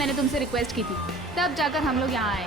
मैंने तुमसे रिक्वेस्ट की थी, तब जाकर हम लोग यहाँ आए।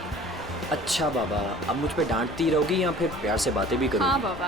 अच्छा बाबा, अब मुझ पे डांटती रहोगी या फिर प्यार से बातें भी करोगी? हाँ बाबा।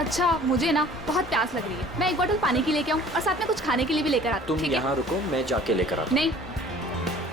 अच्छा, मुझे ना बहुत प्यास लग रही है, मैं एक बोतल पानी की लेके आऊँ और साथ में कुछ खाने के लिए भी लेकर आती हूँ। तुम यहाँ रुको, मैं जाके लेकर आता हूँ। नहीं,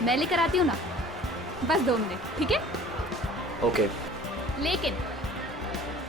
मैं लेकर आती हूँ ना, बस 2 मिनट, ठीक है? ओके। लेकिन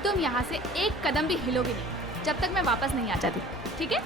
तुम यहाँ से एक कदम भी हिलोगे नहीं जब तक मैं वापस नहीं आ जाती, ठीक है?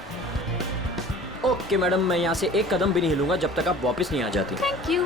ओके मैडम, मैं यहाँ से एक कदम भी नहीं हिलूंगा जब तक आप वापस नहीं आ जाती। Thank you.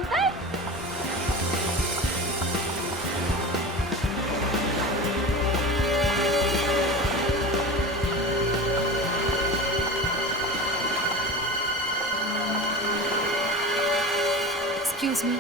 Excuse me,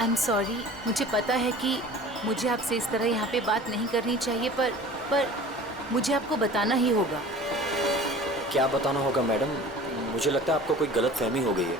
I am sorry. मुझे पता है कि मुझे आपसे इस तरह यहाँ पे बात नहीं करनी चाहिए, पर मुझे आपको बताना ही होगा। क्या बताना होगा मैडम? मुझे लगता है आपको कोई गलत फहमी हो गई है।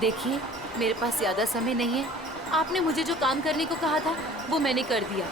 देखिए, मेरे पास ज़्यादा समय नहीं है। आपने मुझे जो काम करने को कहा था वो मैंने कर दिया,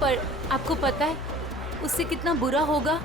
पर आपको पता है उससे कितना बुरा होगा?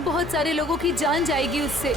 बहुत सारे लोगों की जान जाएगी उससे।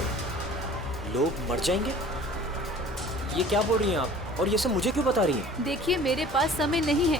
लोग मर जाएंगे? ये क्या बोल रही हैं आप? और ये सब मुझे क्यों बता रही हैं? देखिए, मेरे पास समय नहीं है।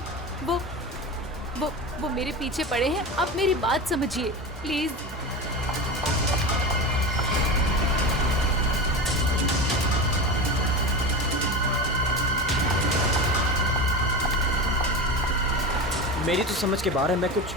वो मेरे पीछे पड़े हैं। आप मेरी बात समझिए प्लीज। मेरी तो समझ के बाहर है। मैं कुछ...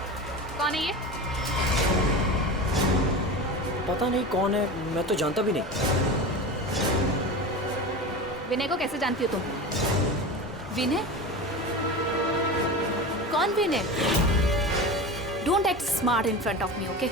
कौन है ये? पता नहीं कौन है, मैं तो जानता भी नहीं। विनय को कैसे जानती हो तुम? विनय? कौन Vinay? Don't act smart in front of me, okay?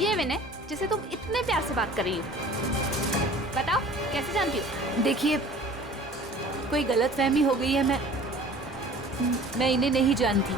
ये विनय जिसे तुम इतने प्यार से बात कर रही हो, बताओ कैसे जानती हो? देखिए, कोई गलतफहमी हो गई है। मैं इन्हें नहीं जानती।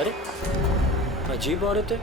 अरे, अजीब औरत है।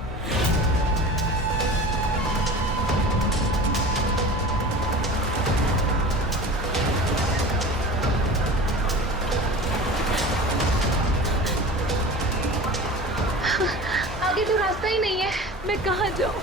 आगे तो रास्ता ही नहीं है, मैं कहाँ जाऊँ?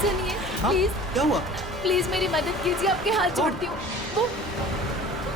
सुनिए, प्लीज। क्या हुआ? प्लीज मेरी मदद कीजिए, आपके हाथ जोड़ती हूँ।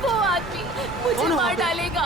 वो आदमी मुझे कौन है वहाँ मार पे? डालेगा।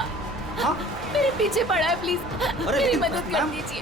हाँ? मेरे पीछे पड़ा है, प्लीज मेरी लेकिन मदद कर मैम- दीजिए।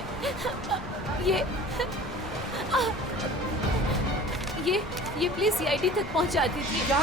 ये प्लीज सीआईडी तक पहुंचा दीजिए। क्या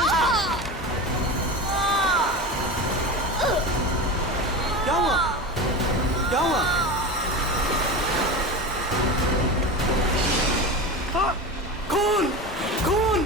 हुआ? क्या हुआ? हाँ, खून! खून!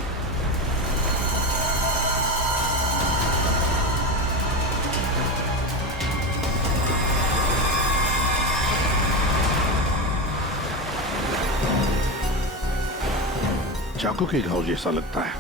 चाकू के घाव जैसा लगता है।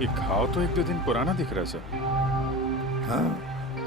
ये घाव तो 1-2 दिन पुराना दिख रहा है सर। हाँ,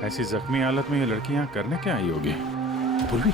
ऐसी जख्मी हालत में ये लड़की यहाँ करने क्या आई होगी? पूर्वी,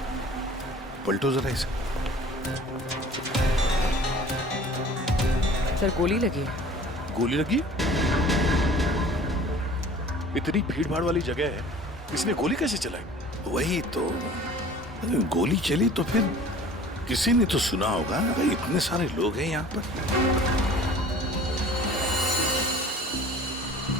पलटो जरा इसे। सर, गोली लगी है। गोली लगी? इतनी भीड़ भाड़ वाली जगह है, इसने गोली कैसे चलाई? वही तो, अगर गोली चली तो फिर किसी ने तो सुना होगा। अरे इतने सारे लोग हैं यहाँ पर।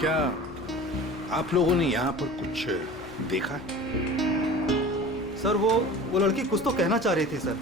क्या आप लोगों ने यहाँ पर कुछ देखा? सर, वो लड़की कुछ तो कहना चाह रही थी सर।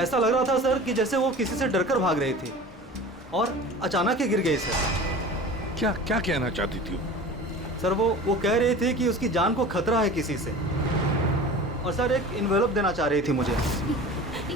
ऐसा लग रहा था सर कि जैसे वो किसी से डरकर भाग रही थी और अचानक ही गिर गई सर। क्या क्या कहना चाहती थी वो? सर, वो कह रही थी कि उसकी जान को खतरा है किसी से, और सर एक इन्वेलप देना चाह रही थी मुझे।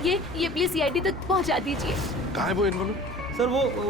ये प्लीज सीआईडी तक पहुंचा दीजिए। कहाँ है वो इन्वॉल्व? सर,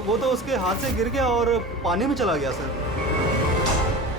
वो तो उसके हाथ से गिर गया और पानी में चला गया सर।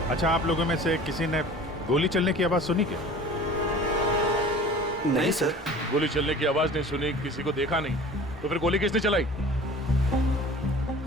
अच्छा, आप लोगों में से किसी ने गोली चलने की आवाज सुनी क्या? नहीं सर। गोली चलने की आवाज नहीं सुनी, किसी को देखा नहीं, तो फिर गोली किसने चलाई?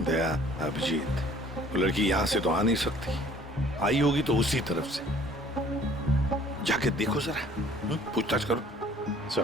दया, अभिजीत, वो लड़की यहाँ से तो आ नहीं सकती, आई होगी तो उसी तरफ से। जाके देखो जरा, पूछताछ करो। सर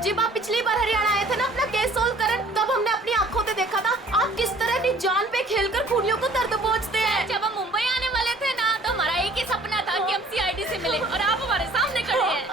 जब आप पिछली बार हरियाणा आए थे ना अपना केस सोल्व करने, तब हमने अपनी आंखों से देखा था आप किस तरह अपनी जान पे खेलकर खूनियों को दर्द पहुंचते हैं। जब हम मुंबई आने वाले थे ना तो हमारा एक ही सपना था कि हम सीआईडी से मिले और आप हमारे सामने खड़े हैं।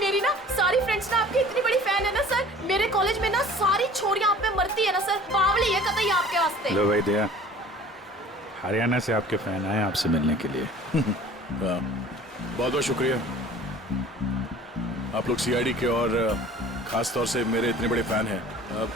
मेरी ना सारी फ्रेंड्स ना आपकी इतनी बड़ी फैन है ना सर, मेरे कॉलेज में ना सारी छोरियां आप पे मरती है ना सर, बावली है कतई आपके वास्ते। लो भाई दया, हरियाणा से आपके फैन आए आपसे मिलने के लिए। बहुत बहुत शुक्रिया। आप लोग सीआईडी के और खास तौर से मेरे इतने बड़े फैन हैं,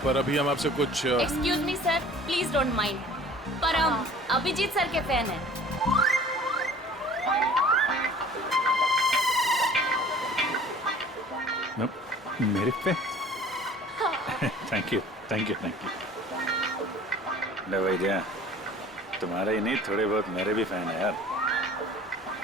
पर अभी हम आपसे कुछ excuse me sir, please don't mind, पर हम अभिजीत सर के फैन हैं। मेरे fan? Thank you thank you thank you. लो भाई दया, तुम्हारा ही नहीं थोड़े बहुत मेरे भी फैन है यार।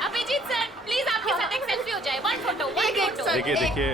अभिजीत सर प्लीज आपके साथ एक सेल्फी हो जाए, वन फोटो। देखिए देखिए,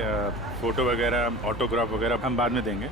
फोटो वगैरह ऑटोग्राफ वगैरह हम बाद में देंगे।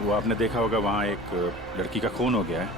वो आपने देखा होगा वहाँ एक लड़की का खून हो गया है,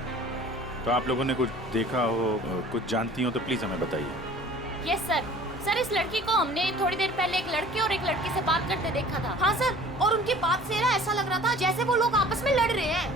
तो आप लोगों ने कुछ देखा हो, कुछ जानती हो तो प्लीज़ हमें बताइए। Yes sir. सर इस लड़की को हमने थोड़ी देर पहले एक लड़के और एक लड़की से बात करते देखा था। हाँ सर, और उनकी बात से ना ऐसा लग रहा था जैसे वो लोग आपस में लड़ रहे हैं।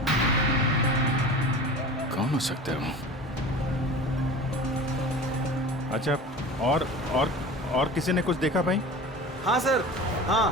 कौन हो सकता है वो? अच्छा, और किसी ने कुछ देखा भाई? हाँ सर, हाँ,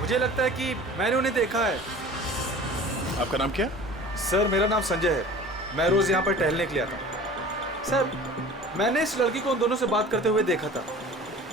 मुझे लगता है कि मैंने उन्हें देखा है। आपका नाम क्या? सर मेरा नाम संजय है, मैं रोज यहाँ पर टहलने के लिए आता हूँ। सर मैंने इस लड़की को उन दोनों से बात करते हुए देखा था,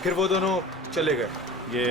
फिर वो दोनों चले गए। ये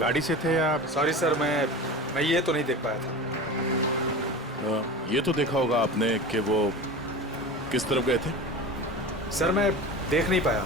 गाड़ी से थे या? सॉरी सर, मैं ये तो नहीं देख पाया था। ये तो देखा होगा आपने कि वो किस तरफ गए थे। सर मैं देख नहीं पाया।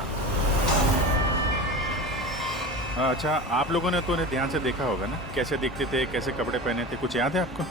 अच्छा, आप लोगों ने तो उन्हें ध्यान से देखा होगा ना, कैसे दिखते थे, कैसे कपड़े पहने थे, कुछ याद है आपको?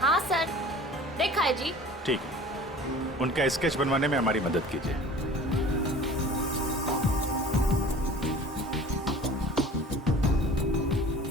हाँ सर, देखा है जी। ठीक है, उनका स्केच बनवाने में हमारी मदद कीजिए।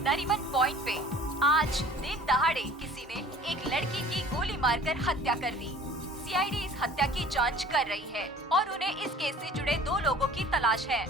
नरीमन पॉइंट पे आज दिन दहाड़े किसी ने एक लड़की की गोली मारकर हत्या कर दी। सीआईडी इस हत्या की जांच कर रही है और उन्हें इस केस से जुड़े 2 लोगों की तलाश है।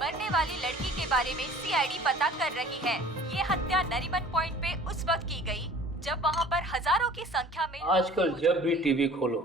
मरने वाली लड़की के बारे में सीआईडी पता कर रही है। ये हत्या नरीमन पॉइंट पे उस वक्त की गई जब वहाँ पर हजारों की संख्या में आजकल जब भी टीवी खोलो,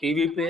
टीवी पे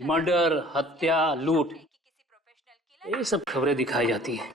मर्डर, हत्या, लूट, ये सब खबरें दिखाई जाती हैं।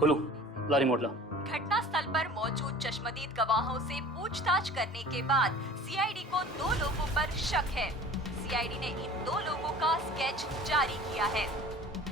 खोलो लारी मोटला। घटना स्थल पर मौजूद चश्मदीद गवाहों से पूछताछ करने के बाद सीआईडी को 2 लोगों पर शक है। सीआईडी ने इन 2 लोगों का स्केच जारी किया है।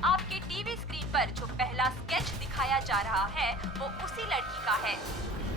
आपके टीवी स्क्रीन पर जो पहला स्केच दिखाया जा रहा है वो उसी लड़की का है।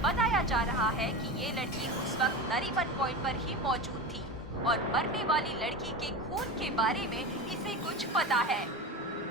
बताया जा रहा है कि ये लड़की उस वक्त नरीमन पॉइंट पर ही मौजूद थी और मरने वाली लड़की के खून के बारे में इसे कुछ पता है।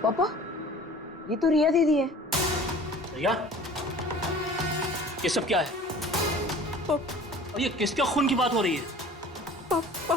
पापा, ये तो रिया दीदी है। रिया, ये सब क्या है? और ये किसके खून की बात हो रही है? पापा।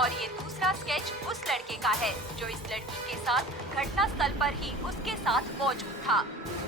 और ये दूसरा स्केच उस लड़के का है जो इस लड़की के साथ घटना स्थल पर ही उसके साथ मौजूद था।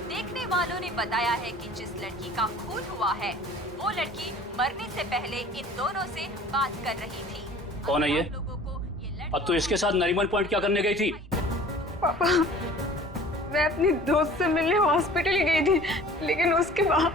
देखने वालों ने बताया है कि जिस लड़की का खून हुआ है वो लड़की मरने से पहले इन दोनों से बात कर रही थी। कौन है ये? अब तू इसके साथ नरीमन पॉइंट क्या करने गई थी? पापा, मैं अपनी दोस्त से मिलने हॉस्पिटल गई थी, लेकिन उसके बाद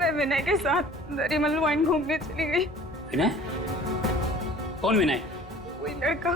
मैं विनय के साथ नरीमन पॉइंट घूमने चली गई। विनय? कौन विनय? वही लड़का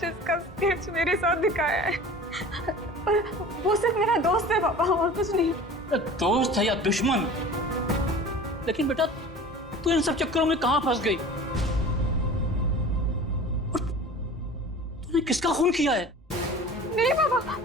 जिसका स्केच मेरे साथ दिखाया है, पर वो सिर्फ मेरा दोस्त है पापा, और कुछ नहीं। दोस्त है या दुश्मन? लेकिन बेटा तू इन सब चक्करों में कहाँ फंस गई? तूने किसका खून किया है? नहीं पापा,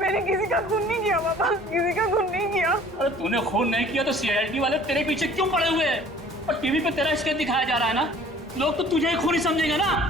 मैंने किसी का खून नहीं किया पापा, किसी का खून नहीं किया। अरे तूने खून नहीं किया तो सीआईडी वाले तेरे पीछे क्यों पड़े हुए हैं? और टीवी पे तेरा स्केच दिखाया जा रहा है ना, लोग तो तुझे ही खूनी समझेंगे ना।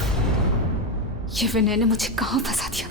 ये विनय ने मुझे कहाँ फंसा दिया।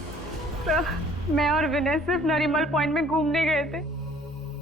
सर मैं और विनय सिर्फ नरीमल पॉइंट में घूमने गए थे।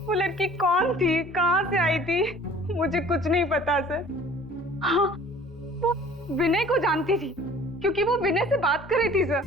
वो लड़की कौन थी, कहाँ से आई थी, मुझे कुछ नहीं पता सर। हाँ वो विनय को जानती थी क्योंकि वो विनय से बात कर रही थी सर।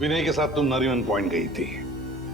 विनय के साथ तुम नरीमन पॉइंट गई थी,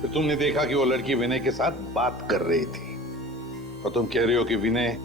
फिर तुमने देखा कि वो लड़की विनय के साथ बात कर रही थी, और तुम कह रही हो कि विनय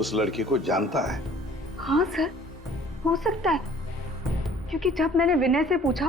उस लड़की को जानता है। हाँ सर, हो सकता है, क्योंकि जब मैंने विनय से पूछा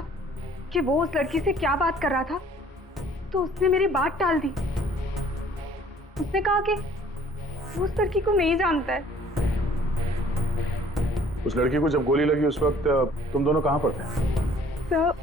कि वो उस लड़की से क्या बात कर रहा था तो उसने मेरी बात टाल दी। उसने कहा कि वो उस लड़की को नहीं जानता है। उस लड़की को जब गोली लगी उस वक्त तुम दोनों कहाँ पर थे? सर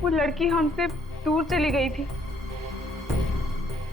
वो लड़की हमसे दूर चली गई थी।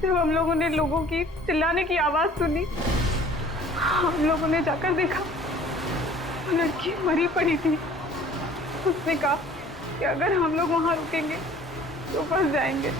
जब हम लोगों ने लोगों की चिल्लाने की आवाज सुनी, हम लोगों ने जाकर देखा वो लड़की मरी पड़ी थी। उसने कहा कि अगर हम लोग वहां रुकेंगे तो फंस जाएंगे।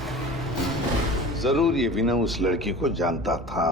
जरूर ये विनय उस लड़की को जानता था।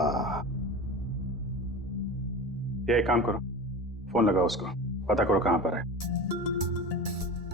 ये एक काम करो, फोन लगाओ उसको, पता करो कहाँ पर है।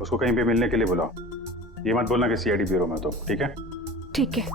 उसको कहीं पे मिलने के लिए बुलाओ। ये मत बोलना कि सीआईडी ब्यूरो में, तो ठीक है? ठीक है।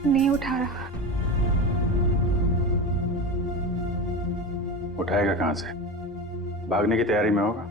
नहीं उठा रहा। उठाएगा कहाँ से? भागने की तैयारी में होगा।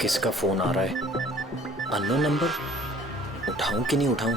किसका फोन आ रहा है? Unknown number. उठाऊं कि नहीं उठाऊं?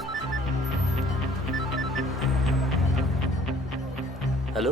हेलो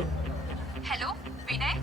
हेलो विनय।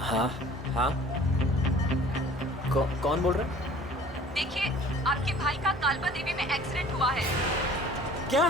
हाँ हाँ, कौन बोल रहा है? देखिए आपके भाई का कालबा देवी में एक्सीडेंट हुआ है। क्या?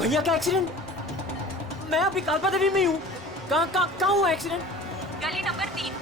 भैया का एक्सीडेंट? मैं अभी कालबा देवी में ही हूँ। कहाँ हुआ एक्सीडेंट? गली नंबर 3।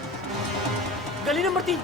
गली नंबर 3।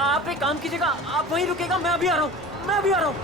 आप एक काम कीजिएगा, आप वहीं रुकेगा, मैं अभी आ रहा हूँ।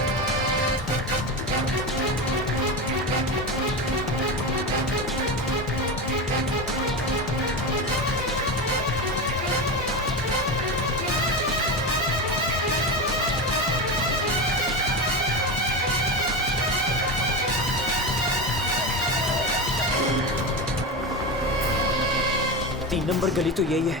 तीन नंबर गली तो यही है।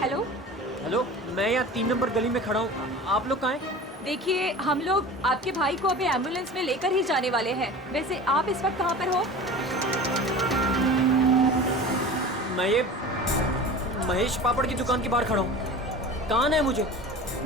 हेलो हेलो, मैं यहाँ 3 नंबर गली में खड़ा हूँ। आप लोग कहाँ हैं? देखिए हम लोग आपके भाई को अभी एम्बुलेंस में लेकर ही जाने वाले हैं। वैसे आप इस वक्त कहाँ पर हो? मैं ये महेश पापड़ की दुकान के बाहर खड़ा हूँ। कहाँ है मुझे?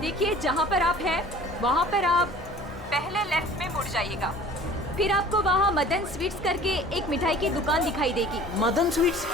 देखिए जहाँ पर आप हैं वहाँ पर आप पहले लेफ्ट में मुड़ जाइएगा, फिर आपको वहाँ मदन स्वीट्स करके एक मिठाई की दुकान दिखाई देगी। मदन स्वीट्स?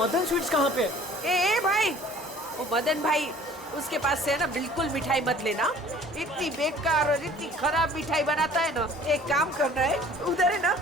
मदन स्वीट्स कहाँ पे है? ए भाई, वो मदन भाई, उसके पास से ना बिल्कुल मिठाई मत लेना। इतनी बेकार और इतनी खराब मिठाई बनाता है ना। एक काम करना है, उधर है ना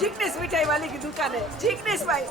जिग्नेश मिठाई वाले की दुकान है, जिग्नेश भाई,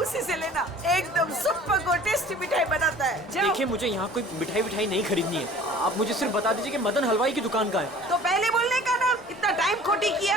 उसी से लेना। एकदम सुपर और टेस्टी मिठाई बनाता है। देखिए मुझे यहाँ कोई मिठाई नहीं खरीदनी है। आप मुझे सिर्फ बता दीजिए कि मदन हलवाई की दुकान कहाँ है। तो पहले बोलने का ना, इतना टाइम खोटी किया।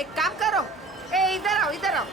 एक काम करो, इधर आओ।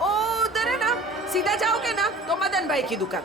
ओ उधर है ना, सीधा जाओगे ना तो मदन भाई की दुकान,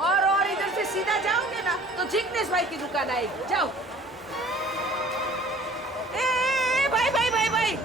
और इधर से सीधा जाओगे ना तो जिग्नेश भाई की दुकान आएगी। जाओ। भाई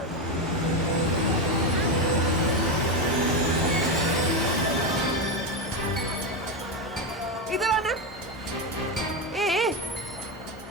इधर आना।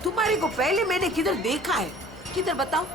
तुम्हारे को पहले मैंने किधर देखा है? किधर बताओ?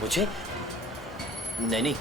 मुझे? नहीं,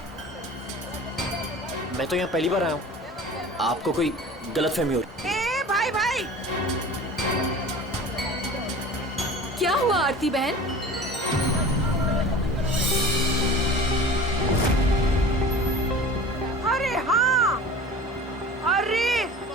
मैं तो यहाँ पहली बार आया हूँ। आपको कोई गलतफहमी हो रही? भाई क्या हुआ आरती बहन? हाँ, अरे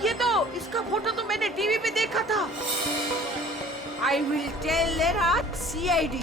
ये तो इसका फोटो तो मैंने टीवी पे देखा था। आई विल टेल आज सीआईडी।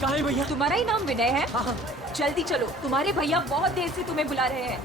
कहाँ है भैया? तुम्हारा ही नाम विनय है? हाँ हाँ। जल्दी चलो, तुम्हारे भैया बहुत देर से तुम्हें बुला रहे हैं।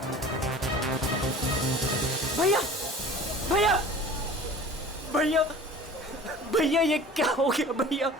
भैया भैया भैया भैया, ये क्या हो गया भैया?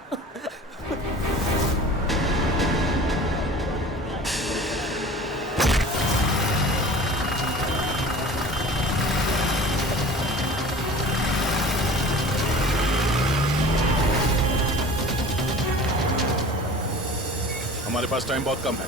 हमारे पास टाइम बहुत कम है,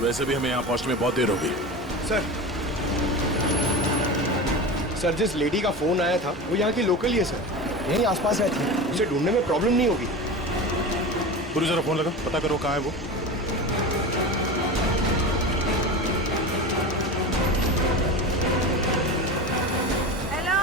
वैसे भी हमें यहाँ पहुँचने में बहुत देर होगी। सर जिस लेडी का फोन आया था वो यहाँ की लोकल ही है सर, यहीं आसपास रहती है, उसे ढूंढने में प्रॉब्लम नहीं होगी। पूरी जरा फोन लगा, पता करो कहाँ है वो। हेलो,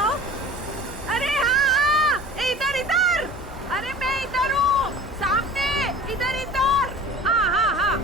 अरे हाँ, इधर इधर, अरे मैं इधर हूँ, सामने, इधर इधर। हाँ हाँ हाँ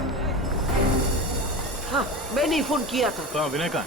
हाँ, मैंने ही फोन किया था। कहाँ विनय कहाँ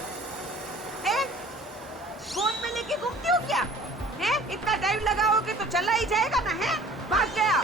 है? फोन में लेके घूमती हो क्या? हैं? इतना टाइम लगाओगे तो चला ही जाएगा ना, है? भाग गया।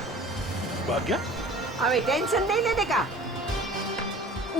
भाग गया? अबे टेंशन नहीं लेने का।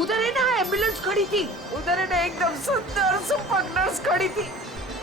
उधर है ना एम्बुलेंस खड़ी थी, उधर है ना एकदम सुंदर सुपर नर्स खड़ी थी,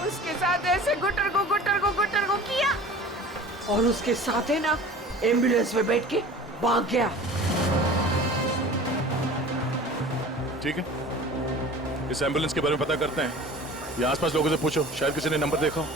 उसके साथ ऐसे गुटर को किया और उसके साथ है ना एम्बुलेंस में बैठ के भाग गया। ठीक है, इस एम्बुलेंस के बारे में पता करते हैं। ये आसपास लोगों से पूछो, शायद किसी ने नंबर देखा हो।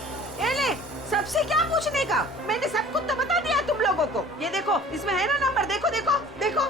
ए ले, सबसे क्या पूछने का? मैंने सब कुछ तो बता दिया तुम लोगों को। ये देखो, इसमें है ना नंबर, देखो देखो देखो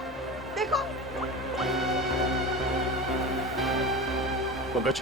देखो। पंकज,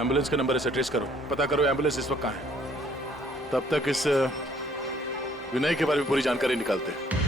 एम्बुलेंस का नंबर इसे ट्रेस करो, पता करो एम्बुलेंस इस वक्त कहाँ है। तब तक इस विनय के बारे में पूरी जानकारी निकालते हैं।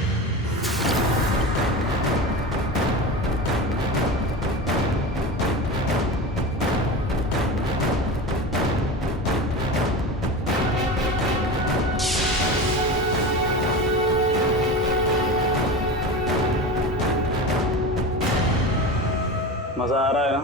मजा आ रहा है ना?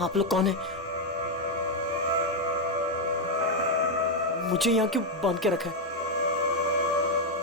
आप लोग कौन है? मुझे यहाँ क्यों बांध के रखा है?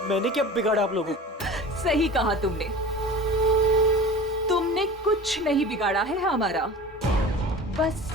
मैंने क्या बिगाड़ा आप लोगों को? सही कहा तुमने कुछ नहीं बिगाड़ा है हमारा, बस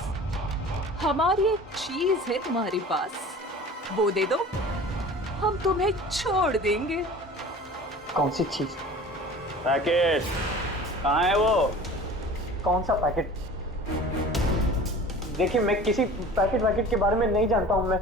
हमारी एक चीज है तुम्हारे पास, वो दे दो, हम तुम्हें छोड़ देंगे। कौन सी चीज? पैकेट कहाँ है वो? कौन सा पैकेट? देखिए मैं किसी पैकेट के बारे में नहीं जानता हूँ। मैं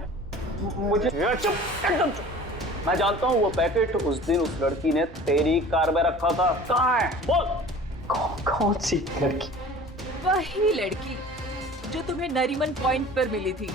मुझे चुप, एकदम चुप। मैं जानता हूँ वो पैकेट उस दिन उस लड़की ने तेरी कार में रखा था। कहाँ है बोल? कौन सी लड़की? वही लड़की जो तुम्हें नरीमन पॉइंट पर मिली थी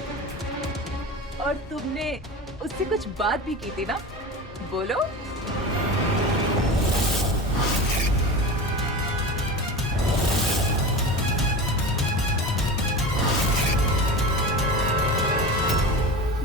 और तुमने उससे कुछ बात भी की थी ना, बोलो।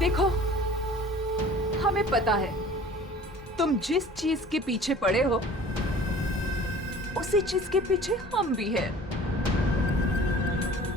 देखो, हमें पता है तुम जिस चीज के पीछे पड़े हो उसी चीज के पीछे हम भी हैं।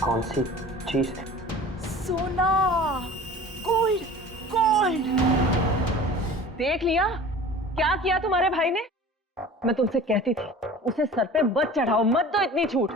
कौन सी चीज? सोना, गोल्ड, गोल्ड। देख लिया क्या किया तुम्हारे भाई ने? मैं तुमसे कहती थी उसे सर पे मत चढ़ाओ, मत दो इतनी छूट।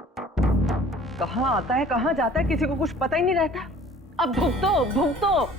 कहाँ आता है कहाँ जाता है किसी को कुछ पता ही नहीं रहता। अब भुगतो भुगतो।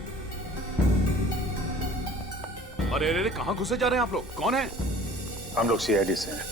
अरे अरे कहाँ घुसे जा रहे हैं आप लोग? कौन है? हम लोग सीआईडी से हैं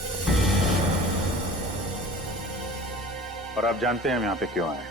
और आप जानते हैं हम यहाँ पे क्यों आए।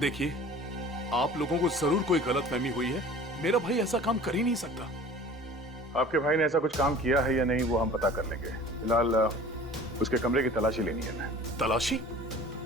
देखिए, आप लोगों को जरूर कोई गलतफहमी हुई है। मेरा भाई ऐसा काम कर ही नहीं सकता। आपके भाई ने ऐसा कुछ काम किया है या नहीं वो हम पता कर लेंगे। फिलहाल उसके कमरे की तलाशी लेनी है। मैं तलाशी?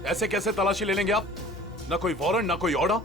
ऐसे कैसे तलाशी ले लेंगे आप? ना कोई वारंट ना कोई ऑर्डर।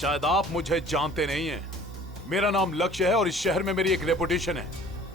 शायद आप मुझे जानते नहीं हैं। मेरा नाम लक्ष्य है और इस शहर में मेरी एक रेपुटेशन है।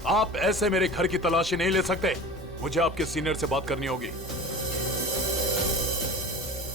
आप ऐसे मेरे घर की तलाशी नहीं ले सकते। मुझे आपके सीनियर से बात करनी होगी।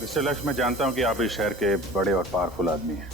मिस्टर लक्ष्य, मैं जानता हूं कि आप इस शहर के बड़े और पावरफुल आदमी हैं,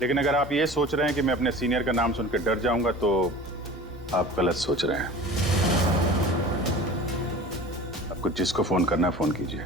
लेकिन अगर आप ये सोच रहे हैं कि मैं अपने सीनियर का नाम सुन के डर जाऊंगा तो आप गलत सोच रहे हैं। आपको जिसको फोन करना है फोन कीजिए।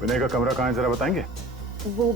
विनय का कमरा कहाँ है जरा बताएंगे? वो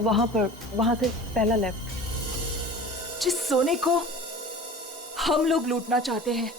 वहां पर, वहां से पहला लेफ्ट। जिस सोने को हम लोग लूटना चाहते हैं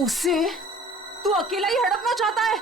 उसे तू अकेला ही हड़पना चाहता है?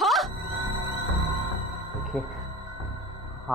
हाँ? देखिए,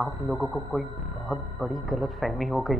आप लोगों को कोई बहुत बड़ी गलतफहमी हो गई।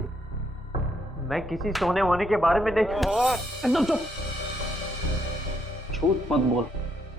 मैं किसी सोने वोने के बारे में नहीं। एकदम चुप, झूठ मत बोल।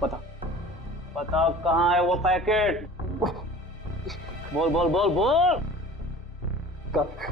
पता कहाँ है वो पैकेट? बोल बोल बोल बोल।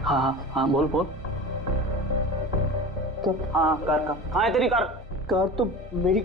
हाँ हाँ बोल बोल। हाँ कार कहाँ है तेरी कार? कार तो मेरी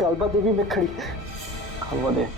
कालबा देवी में खड़ी। कालबा देवी?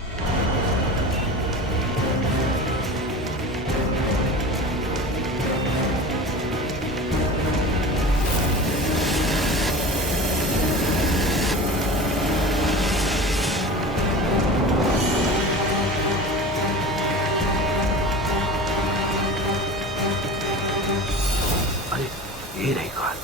ये रही कार।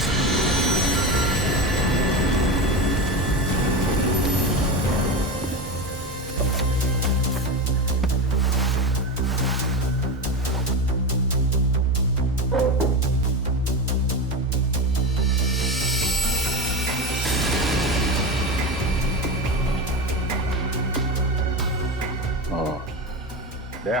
दया,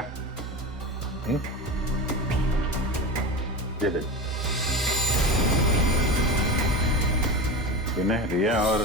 ये देख, विनय, रिया और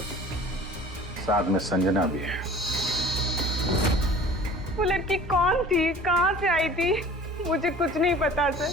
साथ में संजना भी है। वो लड़की कौन थी, कहाँ से आई थी? मुझे कुछ नहीं पता सर।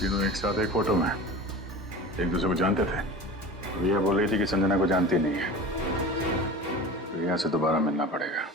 तीनों एक साथ एक फोटो में एक दूसरे को जानते थे। रिया बोल रही थी कि संजना को जानती नहीं है। रिया से दोबारा मिलना पड़ेगा।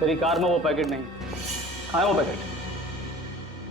तेरी कार में वो पैकेट नहीं। कहाँ है वो पैकेट?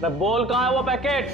मैं बोल, कहाँ है वो पैकेट?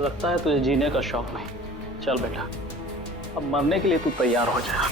लगता है तुझे जीने का शौक नहीं। चल बेटा, अब मरने के लिए तू तैयार हो जा।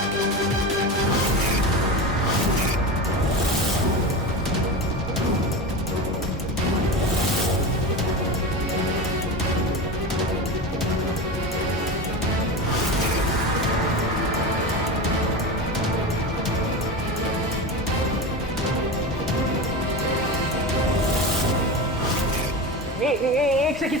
एक सेकंड।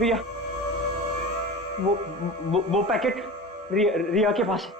रिया, वो पैकेट रिया के पास है।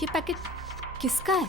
ये पैकेट किसका है?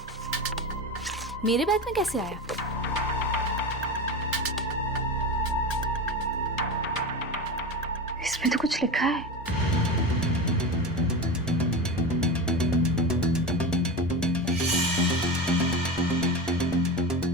मेरे बैग में कैसे आया? इसमें तो कुछ लिखा है।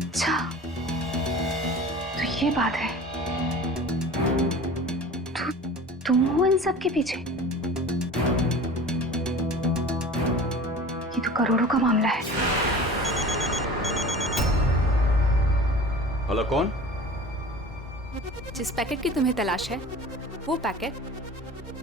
अच्छा, तो ये बात है। तुम हो इन सब के पीछे? ये तो करोड़ों का मामला है। हेलो, कौन? जिस पैकेट की तुम्हें तलाश है वो पैकेट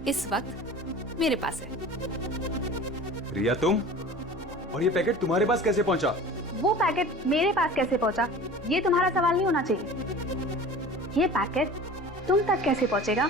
इस वक्त मेरे पास है। रिया तुम? और ये पैकेट तुम्हारे पास कैसे पहुंचा? वो पैकेट मेरे पास कैसे पहुंचा ये तुम्हारा सवाल नहीं होना चाहिए। ये पैकेट तुम तक कैसे पहुंचेगा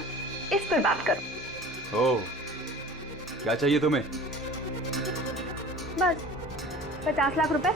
इस पर बात करो। ओह, क्या चाहिए तुम्हें? बस 50 लाख रुपए।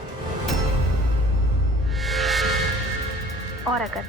और अगर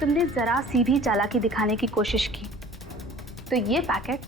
तुमने जरा सी भी चालाकी दिखाने की कोशिश की तो ये पैकेट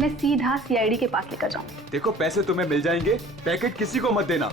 मैं सीधा सीआईडी के पास लेकर जाऊं। देखो पैसे तुम्हें मिल जाएंगे, पैकेट किसी को मत देना।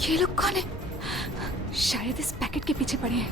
ये लोग कौन है? शायद इस पैकेट के पीछे पड़े हैं।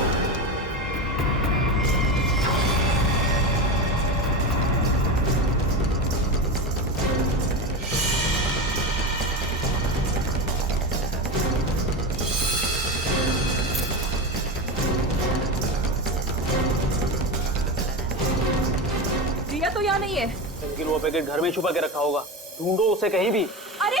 रिया तो यहाँ नहीं है। लेकिन वो पैकेट घर में छुपा के रखा होगा, ढूंढो उसे कहीं भी। अरे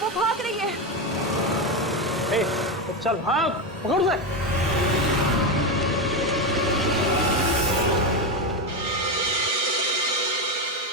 वो भाग रही है। तो चल भाग, पकड़ उसे।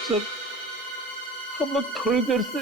सर, हम लोग थोड़ी देर से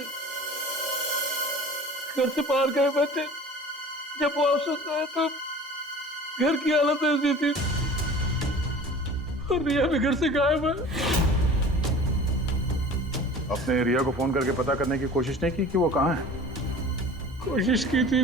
घर से बाहर गए बच्चे, जब वापस आए तो घर की हालत ऐसी थी और रिया भी घर से गायब है। आपने रिया को फोन करके पता करने की कोशिश नहीं की कि वो कहाँ है? कोशिश की थी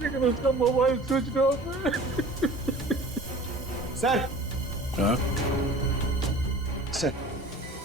लेकिन उसका मोबाइल स्विच ऑफ है। सर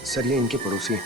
सर ये इनके पड़ोसी हैं।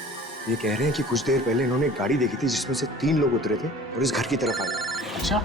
ये कह रहे हैं कि कुछ देर पहले इन्होंने एक गाड़ी देखी थी जिसमें से 3 लोग उतरे थे और इस घर की तरफ आए। अच्छा,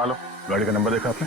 हेलो, गाड़ी का नंबर देखा आपने?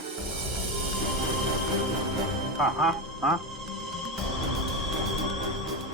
हाँ हाँ हाँ,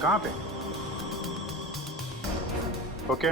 कहाँ पे? ओके,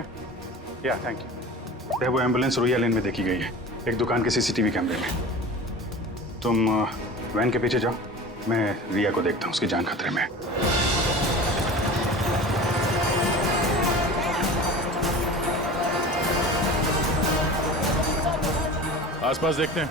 या थैंक यू। वो एम्बुलेंस रोया लेन में देखी गई है, एक दुकान के सीसीटीवी कैमरे में। तुम वैन के पीछे जाओ, मैं रिया को देखता हूँ, उसकी जान खतरे में है। आसपास देखते हैं,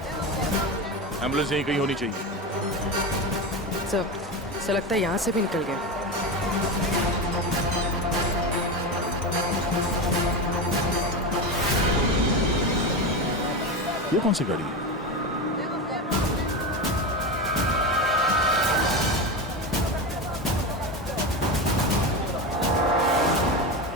एम्बुलेंस यहीं कहीं होनी चाहिए। सर लगता है यहाँ से भी निकल गए। ये कौन सी गाड़ी है?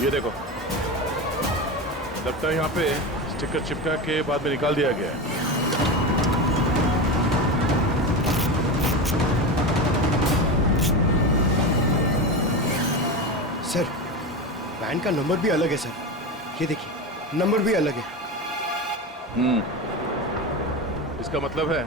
ये देखो, लगता है यहाँ पे स्टिकर चिपका के बाद में निकाल दिया गया है। सर वैन का नंबर भी अलग है सर, ये देखिए नंबर भी अलग है। इसका मतलब है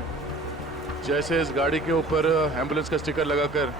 जैसे इस गाड़ी के ऊपर एम्बुलेंस का स्टिकर लगाकर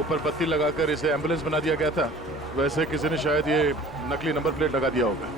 ऊपर पत्ती लगाकर इसे एम्बुलेंस बना दिया गया था, वैसे किसी ने शायद ये नकली नंबर प्लेट लगा दिया होगा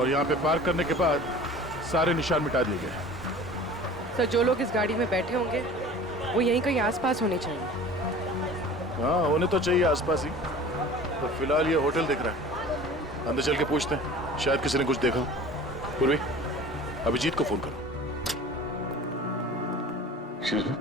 और यहाँ पे पार्क करने के बाद सारे निशान मिटा दिए गए। सर जो लोग इस गाड़ी में बैठे होंगे वो यहीं कहीं आसपास होने चाहिए। हाँ, होने तो चाहिए आसपास ही। तो फिलहाल ये होटल दिख रहा है, अंदर चल के पूछते हैं, शायद किसी ने कुछ देखा। पूर्वी, अभिजीत को फोन करो। Excuse me?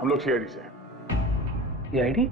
हम लोग सीआईडी से हैं। सीआईडी?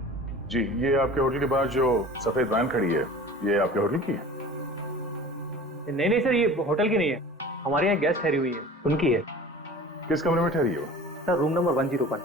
जी, ये आपके होटल के बाहर जो सफेद वैन खड़ी है, ये आपके होटल की है? नहीं नहीं सर, ये होटल की नहीं है, हमारे यहाँ गेस्ट ठहरी हुई है, उनकी है। किस कमरे में ठहरी है वो? Sir room number 101।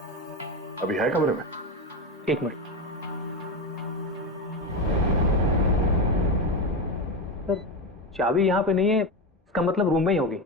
अभी है कमरे में? एक मिनट सर, चाबी यहाँ पे नहीं है, इसका मतलब रूम में ही होगी।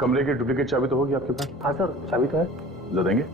कमरे की डुप्लीकेट चाबी तो होगी आपके पास? हाँ सर, चाबी तो है। ला देंगे?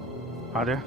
आ जाए।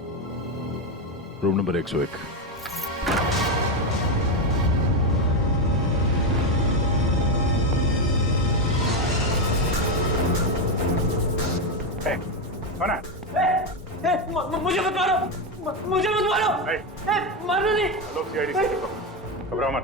Room number 101। मुझे मत मारो, मुझे मत मारो, मारो नहीं। लोग सीआईडी से घबराओ मत।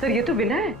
सर ये तो विनय है।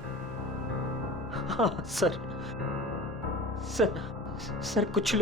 हाँ सर, सर कुछ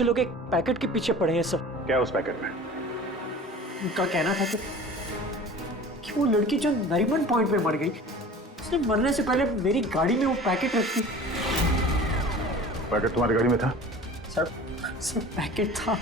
लोग एक पैकेट के पीछे पड़े हैं सर। क्या है उस पैकेट में? उनका कहना था कि वो लड़की जो नरीमन पॉइंट पे मर गई, उसने मरने से पहले मेरी गाड़ी में वो पैकेट रखी। पैकेट तुम्हारी गाड़ी में था? सर पैकेट था।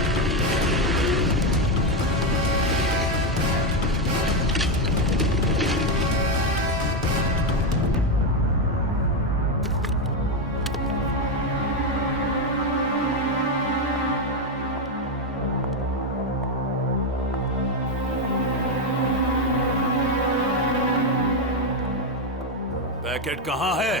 पैकेट कहाँ है?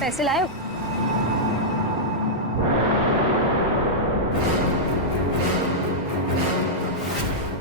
पैसे लाए?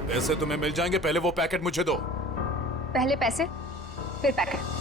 पैसे तुम्हें मिल जाएंगे, पहले वो पैकेट मुझे दो। पहले पैसे फिर पैकेट।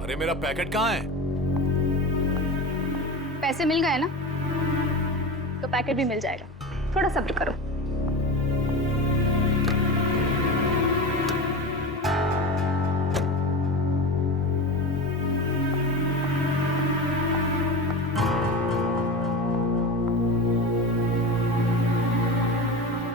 अरे मेरा पैकेट कहाँ है? पैसे मिल गए ना, तो पैकेट भी मिल जाएगा। थोड़ा सब्र करो।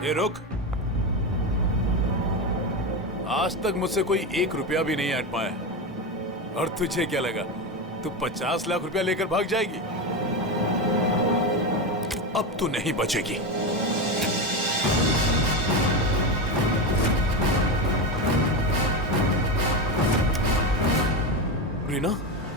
ए रुक, आज तक मुझसे कोई 1 रुपया भी नहीं ऐड पाया, और तुझे क्या लगा तू 50 लाख रुपया लेकर भाग जाएगी? अब तू नहीं बचेगी।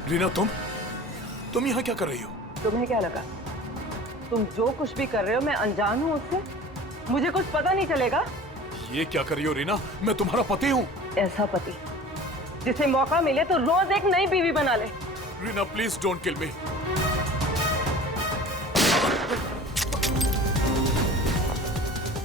रीना तुम यहाँ क्या कर रही हो? तुम्हें क्या लगा तुम जो कुछ भी कर रहे हो मैं अनजान हूँ उससे? मुझे कुछ पता नहीं चलेगा? ये क्या कर रही हो रीना? मैं तुम्हारा पति हूँ। ऐसा पति जिसे मौका मिले तो रोज एक नई बीवी बना ले। रीना प्लीज डोंट किल मी।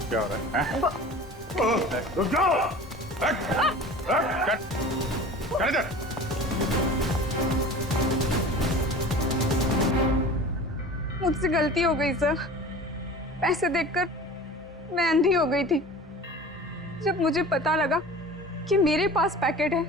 क्या हो रहा है? रुक जाओ। मुझसे गलती हो गई सर। पैसे देखकर मैं अंधी हो गई थी। जब मुझे पता लगा कि मेरे पास पैकेट है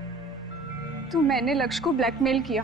तो मैंने लक्ष्य को ब्लैकमेल किया।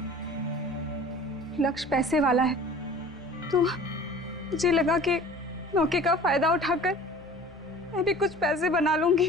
लक्ष्य पैसे वाला है तो मुझे लगा कि मौके का फायदा उठाकर मैं भी कुछ पैसे बना लूंगी।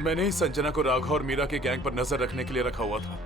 मैंने ही संजना को राघव और मीरा के गैंग पर नजर रखने के लिए रखा हुआ था।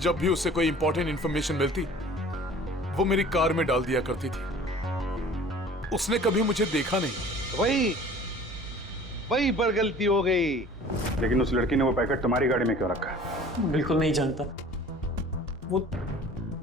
जब भी उससे कोई इंपॉर्टेंट इंफॉर्मेशन मिलती वो मेरी कार में डाल दिया करती थी। उसने कभी मुझे देखा नहीं। वही पर गलती हो गई। लेकिन उस लड़की ने वो पैकेट तुम्हारी गाड़ी में क्यों रखा है? बिल्कुल नहीं जानता। वो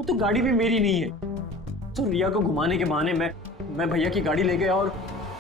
तो गाड़ी भी मेरी नहीं है। तो रिया को घुमाने के बहाने मैं भैया की गाड़ी ले गया और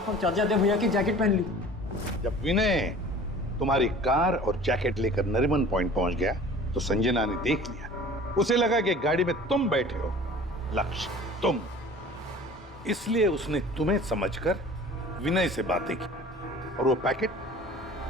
जाते जाते भैया की जैकेट पहन ली। जब विनय तुम्हारी कार और जैकेट लेकर नरीमन पॉइंट पहुंच गया तो संजना ने देख लिया। उसे लगा कि गाड़ी में तुम बैठे हो, लक्ष्य तुम, इसलिए उसने तुम्हें समझकर विनय से बातें की और वो पैकेट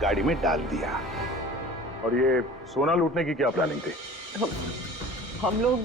गाड़ी में डाल दिया। और ये सोना लूटने की क्या प्लानिंग थी? हम लोग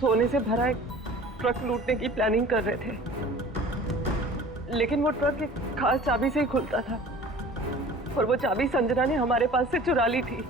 सोने से भरा एक ट्रक लूटने की प्लानिंग कर रहे थे, लेकिन वो ट्रक एक खास चाबी से ही खुलता था और वो चाबी संजना ने हमारे पास से चुरा ली थी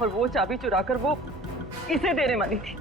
और वो चाबी चुराकर वो इसे देने वाली थी।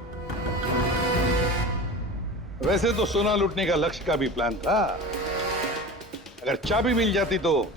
वैसे तो सोना लूटने का लक्ष्य का भी प्लान था। अगर चाबी मिल जाती तो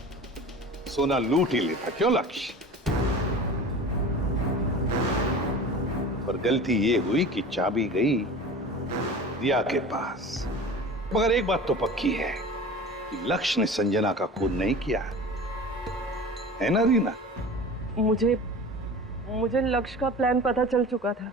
सोना लूट ही लेता, क्यों लक्ष्य? पर गलती ये हुई कि चाबी गई रिया के पास। मगर एक बात तो पक्की है कि लक्ष्य ने संजना का खून नहीं किया, है ना रीना? मुझे लक्ष्य का प्लान पता चल चुका था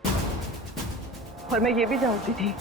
और मैं ये भी जानती थी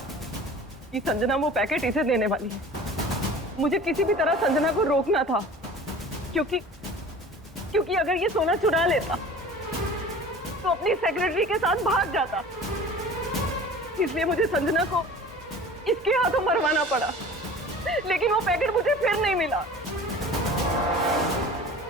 कि संजना वो पैकेट इसे देने वाली है। मुझे किसी भी तरह संजना को रोकना था, क्योंकि अगर ये सोना चुरा लेता तो अपनी सेक्रेटरी के साथ भाग जाता। इसलिए मुझे संजना को इसके हाथों मरवाना पड़ा, लेकिन वो पैकेट मुझे फिर नहीं मिला।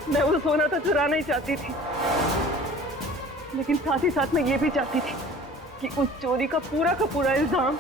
मैं वो सोना तो चुराना ही चाहती थी, लेकिन साथ ही साथ मैं ये भी चाहती थी कि उस चोरी का पूरा इल्जाम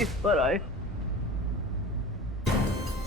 इस पर आए।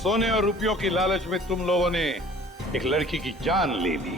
सोने और रुपयों की लालच में तुम लोगों ने एक लड़की की जान ले ली।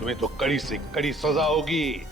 तुम्हें तो कड़ी से कड़ी सजा होगी।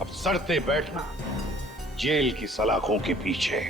अब सड़ते बैठना जेल की सलाखों के पीछे।